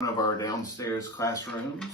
One of our downstairs classrooms.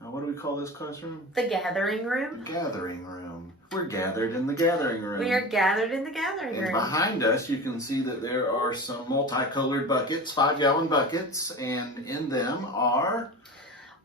What do we call this classroom? The gathering room. Gathering room. We're gathered in the gathering room. We are gathered in the gathering room. And behind us, you can see that there are some multicolored buckets, 5-gallon buckets, and in them are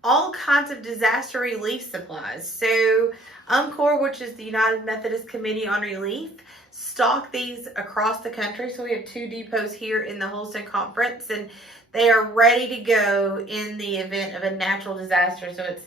all kinds of disaster relief supplies. So UMCOR, which is the United Methodist Committee on Relief, stock these across the country. So we have 2 depots here in the Holston Conference, and they are ready to go in the event of a natural disaster. So it's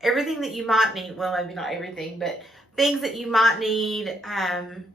everything that you might need. Well, maybe not everything, but things that you might need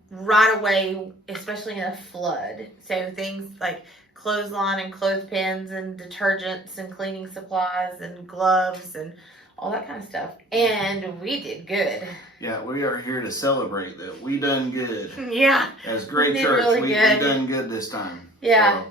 right away, especially in a flood. So things like clothesline and clothespins and detergents and cleaning supplies and gloves and all that kind of stuff. And we did good. Yeah, we are here to celebrate that we done good. Yeah. As Great Church, really we done good this time. Yeah.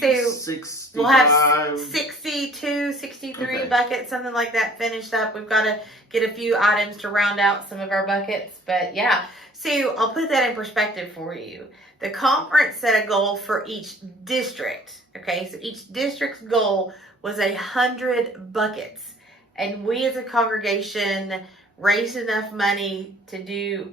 So 65? We'll have 62, 63 Okay. buckets, something like that finished up. We've got to get a few items to round out some of our buckets. But yeah, so I'll put that in perspective for you. The conference set a goal for each district. Okay, so each district's goal was 100 buckets. And we as a congregation raised enough money to do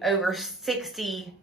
over 60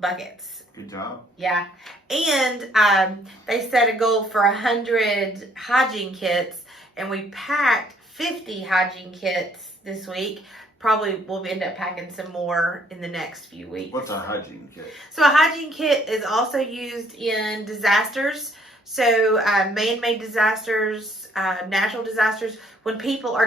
buckets. Good job. Yeah. And they set a goal for 100 hygiene kits, and we packed 50 hygiene kits this week. Probably we'll end up packing some more in the next few weeks. What's a hygiene kit? So a hygiene kit is also used in disasters. So man-made disasters, natural disasters. When people are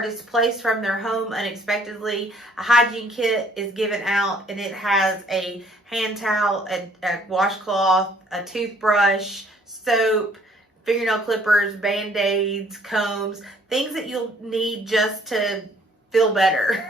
displaced from their home unexpectedly, a hygiene kit is given out, and it has a hand towel, a washcloth, a toothbrush, soap, fingernail clippers, Band-Aids, combs, things that you'll need just to feel better,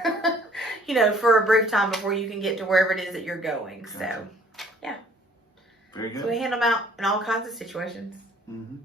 for a brief time before you can get to wherever it is that you're going. Gotcha. So, yeah. Very good. So we hand them out in all kinds of situations. Mm-hmm.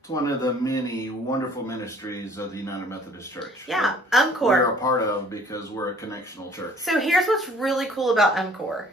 It's one of the many wonderful ministries of the United Methodist Church. Yeah, We're UMCOR. a part of because we're a connectional church. So here's what's really cool about UMCOR.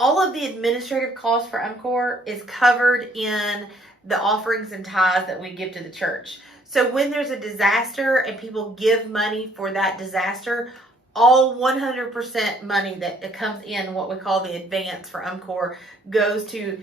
All of the administrative costs for UMCOR is covered in the offerings and tithes that we give to the church. So when there's a disaster and people give money for that disaster, all 100% money that comes in, what we call the advance for UMCOR, goes to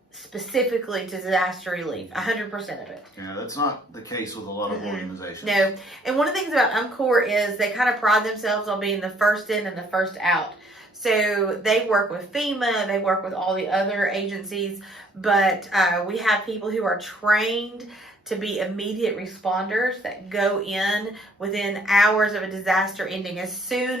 specifically to disaster relief, 100% of it. Yeah, that's not the case with a lot of organizations. No. And one of the things about UMCOR is they kind of pride themselves on being the first in and the first out. So they work with FEMA, they work with all the other agencies, but we have people who are trained to be immediate responders that go in within hours of a disaster ending. As soon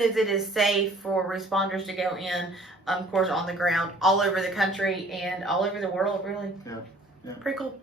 as it is safe for responders to go in, UMCOR's on the ground all over the country and all over the world, really. Yeah. Pretty cool.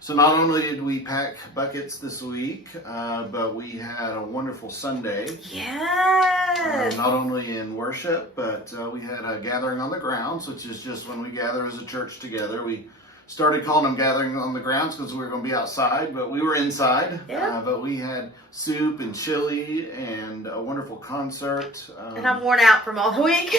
So not only did we pack buckets this week, but we had a wonderful Sunday. Yes. Not only in worship, but we had a gathering on the grounds, which is just when we gather as a church together. We started calling them gathering on the grounds because we were going to be outside, but we were inside. Yeah. But we had soup and chili and a wonderful concert. And I'm worn out from all the week.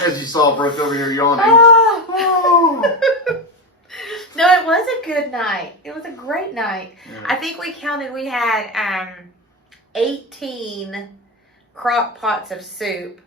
As you saw, broke over here yawning. Oh. No, it was a good night. It was a great night. Yeah. I think we counted, we had 18 crock pots of soup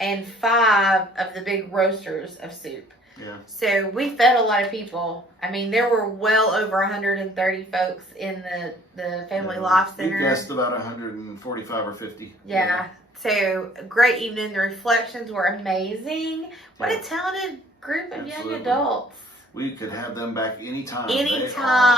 and 5 of the big roasters of soup. Yeah. So we fed a lot of people. I mean, there were well over 130 folks in the Family Life Center. We guessed about 145 or 50. Yeah. So great evening. The reflections were amazing. What a talented group of young adults. We could have them back anytime. Anytime.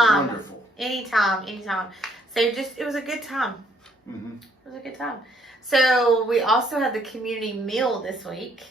They are wonderful. Anytime. So it was a good time. Mm-hmm. It was a good time. So we also had the community meal this week.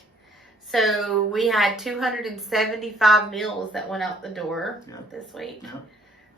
So we had 275 meals that went out the door this week. Yeah.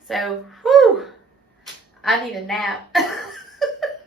So, whew, I need a nap.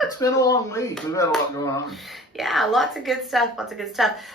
It's been a long week. We've had a lot going on. Yeah, lots of good stuff. But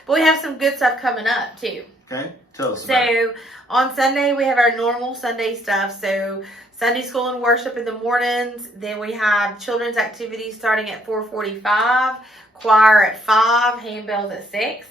we have some good stuff coming up, too. Okay, tell us about it. So, on Sunday, we have our normal Sunday stuff. So, Sunday school and worship in the mornings. Then we have children's activities starting at 4:45. Choir at 5. Handbells at 6.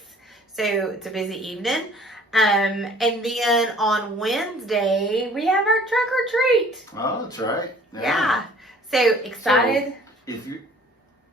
So, it's a busy evening. And then on Wednesday, we have our trunk or treat. Oh, that's right. Yeah. So excited. So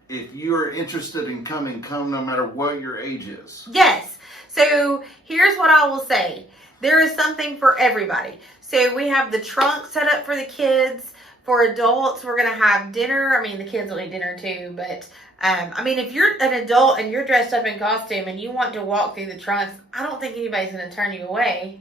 if you are interested in coming, come no matter what your age is. Yes. So here's what I will say. There is something for everybody. So we have the trunk set up for the kids. For adults, we're going to have dinner. I mean, the kids will eat dinner too, but I mean, if you're an adult and you're dressed up in costume and you want to walk through the trunks, I don't think anybody's going to turn you away.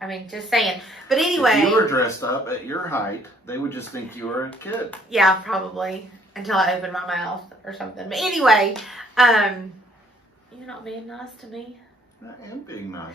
I mean, just saying. But anyway. If you were dressed up at your height, they would just think you were a kid. Yeah, probably. Until I open my mouth or something. But anyway, you're not being nice to me. I am being nice.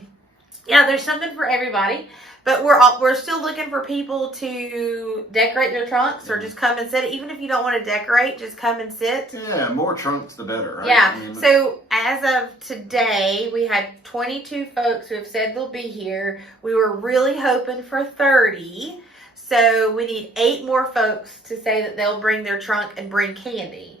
Yeah, there's something for everybody. But we're still looking for people to decorate their trunks or just come and sit. Even if you don't want to decorate, just come and sit. Yeah, more trunks the better, right? Yeah. I mean, So as of today, we had 22 folks who have said they'll be here. We were really hoping for 30. So we need 8 more folks to say that they'll bring their trunk and bring candy.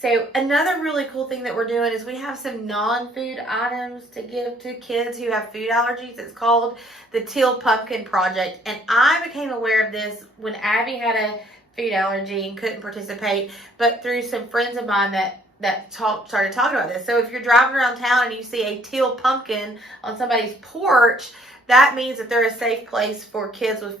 So another really cool thing that we're doing is we have some non-food items to give to kids who have food allergies. It's called the Teal Pumpkin Project. And I became aware of this when Abby had a food allergy and couldn't participate, but through some friends of mine that started talking about this. So if you're driving around town and you see a teal pumpkin on somebody's porch, that means that they're a safe place for kids with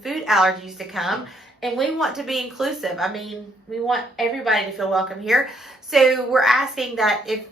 food allergies to come. And we want to be inclusive. I mean, we want everybody to feel welcome here. So we're asking that if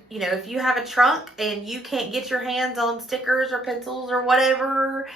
you have a trunk and you can't get your hands on stickers or pencils or whatever,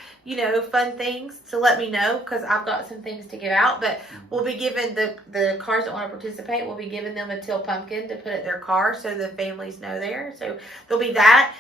fun things, to let me know, because I've got some things to give out. But we'll be giving the cars that want to participate, we'll be giving them a teal pumpkin to put at their car so the families know there. So there'll be that.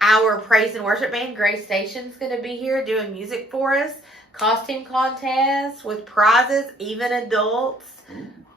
Our praise and worship band, Grace Station's going to be here doing music for us. Costume contest with prizes, even adults.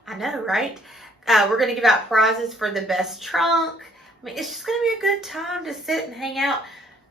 I know, right? We're going to give out prizes for the best trunk. I mean, it's just going to be a good time to sit and hang out.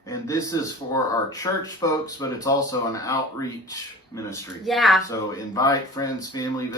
And this is for our church folks, but it's also an outreach ministry. Yeah. So invite friends, family,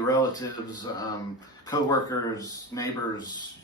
relatives, co-workers, neighbors,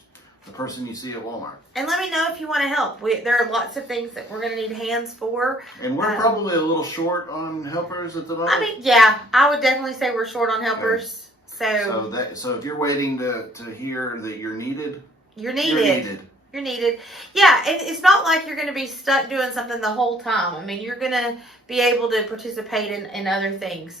the person you see at Walmart. And let me know if you want to help. There are lots of things that we're going to need hands for. And we're probably a little short on helpers at the moment. I mean, yeah, I would definitely say we're short on helpers. So if you're waiting to hear that you're needed, you're needed. You're needed. Yeah, it's not like you're going to be stuck doing something the whole time. I mean, you're going to be able to participate in other things.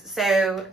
So,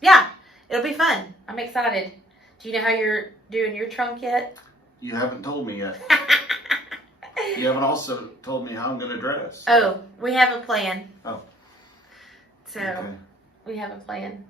yeah, it'll be fun. I'm excited. Do you know how you're doing your trunk yet? You haven't told me yet. You haven't also told me how I'm going to dress. Oh, we have a plan. Oh. So, okay. We have a plan.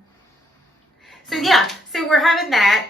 So, yeah, so we're having that.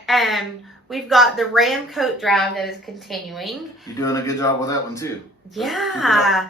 We've got the Ram Coat Drive that is continuing. You're doing a good job with that one, too. Yeah.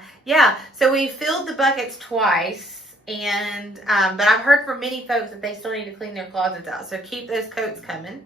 So we filled the buckets twice, and but I've heard from many folks that they still need to clean their closets out. So keep those coats coming.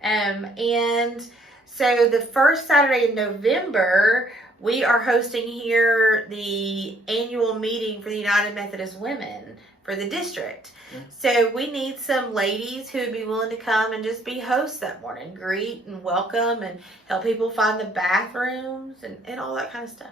And so the first Saturday in November, we are hosting here the annual meeting for the United Methodist Women for the district. Okay. So we need some ladies who would be willing to come and just be hosts that morning, greet and welcome and help people find the bathrooms and all that kind of stuff.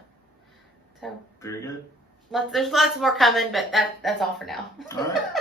So very good. There's lots more coming, but that's all for now. All right.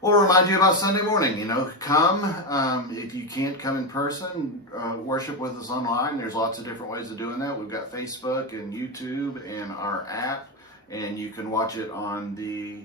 We'll remind you about Sunday morning. Come. If you can't come in person, worship with us online. There's lots of different ways of doing that. We've got Facebook and YouTube and our app, and you can watch it on the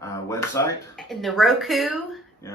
website. And the Roku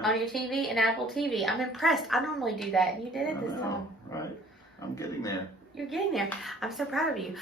on your TV and Apple TV. I'm impressed. I normally do that, and you did it this time. Right. I'm getting there. You're getting there. I'm so proud of you.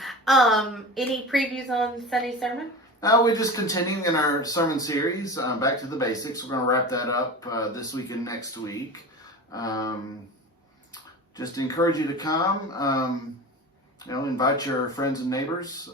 Any previews on Sunday's sermon? We're just continuing in our sermon series, Back to the Basics. We're going to wrap that up this week and next week. Just encourage you to come. Invite your friends and neighbors.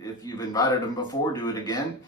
If you've invited them before, do it again.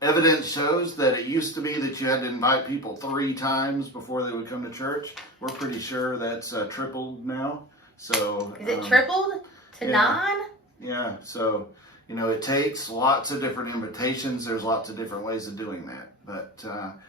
Evidence shows that it used to be that you had to invite people 3 times before they would come to church. We're pretty sure that's tripled now. So is it tripled to 9? Yeah. So. It takes lots of different invitations. There's lots of different ways of doing that. But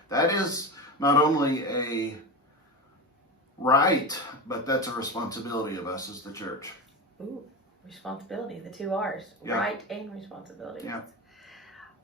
that is not only a right, but that's a responsibility of us as the church. Ooh, responsibility, the 2 R's. Yeah. Right and responsibility. Yeah.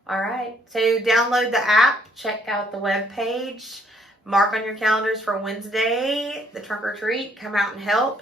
All right. So download the app, check out the webpage, mark on your calendars for Wednesday, the trunk or treat, come out and help.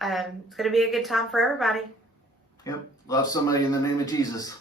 It's going to be a good time for everybody. Yep. Love somebody in the name of Jesus.